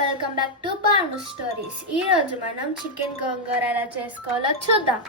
Welcome back to Banu stories. ఈరోజు మనం chicken గోంగూర ఎలా చేసుకోవాలో చూద్దాం.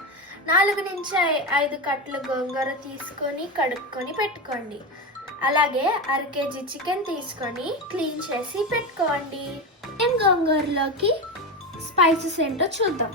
4 నుంచి 5 కట్టలు గోంగూర తీసుకొని కడుక్కొని పెట్టుకోండి. అలాగే 1/2 kg చికెన్ తీసుకొని క్లీన్ చేసి పెట్టుకోండి. చికెన్ గోంగూరలోకి స్పైసెస్ ఏంటో చూద్దాం.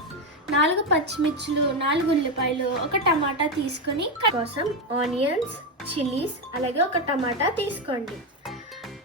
4 పచ్చిమిర్చులు, 4 ఉల్లిపాయలు, 1 టమాటా తీసుకొని కోసం ఆనియన్స్, చిల్లీస్, అలాగే 1 టమాటా తీసుకోండి.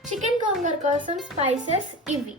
చికెన్ గోంగూర కోసం స్పైసెస్ ఇవి.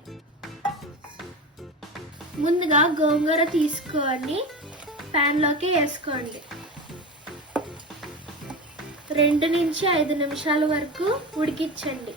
ముందుగా గోంగూర తీసుకొని ప్యాన్లోకి వేసుకోండి. 2 నుంచి 5 నిమిషాల వరకు ఉడికించండి.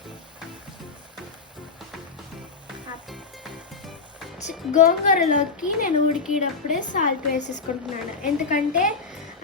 గోంగూరలోకి నేను ఉడికేటప్పుడే సాల్ట్ వేసేసుకుంటున్నాను, ఎందుకంటే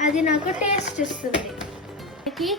అది నాకు టేస్ట్ ఇస్తుంది.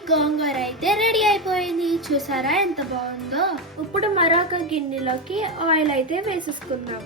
గోంగూర అయితే రెడీ అయిపోయింది. చూసారా ఎంత బాగుందో. ఇప్పుడు మరొక గిన్నెలోకి ఆయిల్ అయితే వేసేసుకుందాం.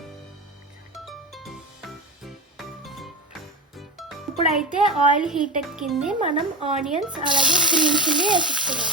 ఇప్పుడైతే ఆయిల్ హీట్ ఎక్కింది. మనం ఆనియన్స్ అలాగే గ్రీన్ చిల్లీ వేసేసుకుందాం.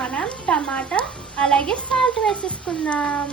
మనం టమాటా అలాగే సాల్ట్ వేసేసుకుందాం.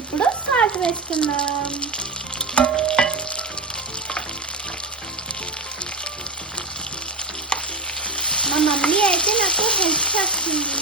ఇప్పుడు సాల్ట్ వేసుకుందాం. మా మమ్మీ అయితే నాకు హెల్ప్ చేస్తుంది.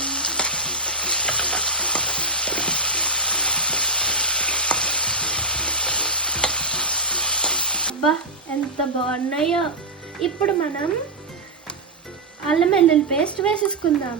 అబ్బా ఎంత బాగున్నాయో. ఇప్పుడు మనం అల్లం వెల్లుల్లి పేస్ట్ వేసేసుకుందాం.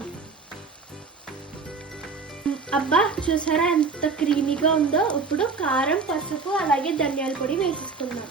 అబ్బా చూసారా ఎంత క్రీమీగా ఉందో. ఇప్పుడు కారం, పసుపు అలాగే ధనియాల పొడి వేసేసుకుందాం.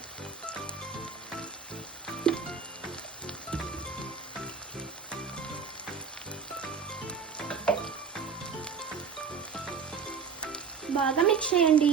బాగా మిక్స్ చేయండి.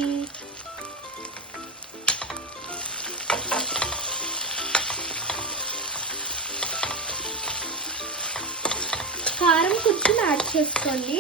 కారం కొంచెం యాడ్ చేసుకోండి.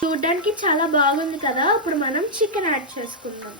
చూడడానికి చాలా బాగుంది కదా. ఇప్పుడు మనం చికెన్ యాడ్ చేసుకుందాం.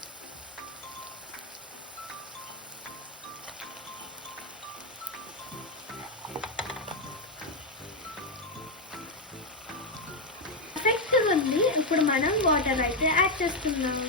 పర్ఫెక్ట్గా ఉంది. ఇప్పుడు మనం వాటర్ అయితే యాడ్ చేస్తున్నాం.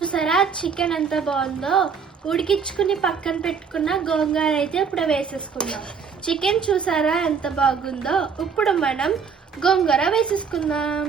చూసారా చికెన్ ఎంత బాగుందో. ఉడికించుకుని పక్కన పెట్టుకున్న గోంగూర అయితే ఇప్పుడు వేసేసుకుందాం. చికెన్ చూసారా ఎంత బాగుందో. ఇప్పుడు మనం గోంగూర వేసేసుకుందాం.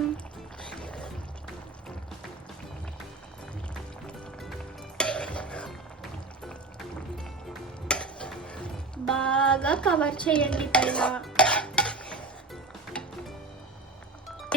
బాగా కవర్ చేయండి పైన.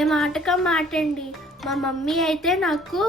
ఏ మాటగా మాటండి. మా మమ్మీ అయితే నాకు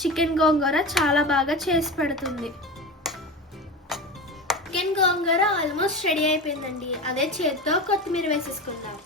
చికెన్ గోంగూర చాలా బాగా చేసి పెడుతుంది. చికెన్ గోంగూర ఆల్మోస్ట్ రెడీ అయిపోయిందండి. అదే చేత్తో కొత్తిమీర వేసేసుకుందాం.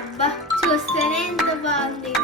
అబ్బా చూస్తేనే ఎంత బాగుంది.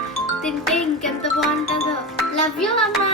తింటే ఇంకెంత బాగుంటుందో. లవ్ యూ అమ్మా.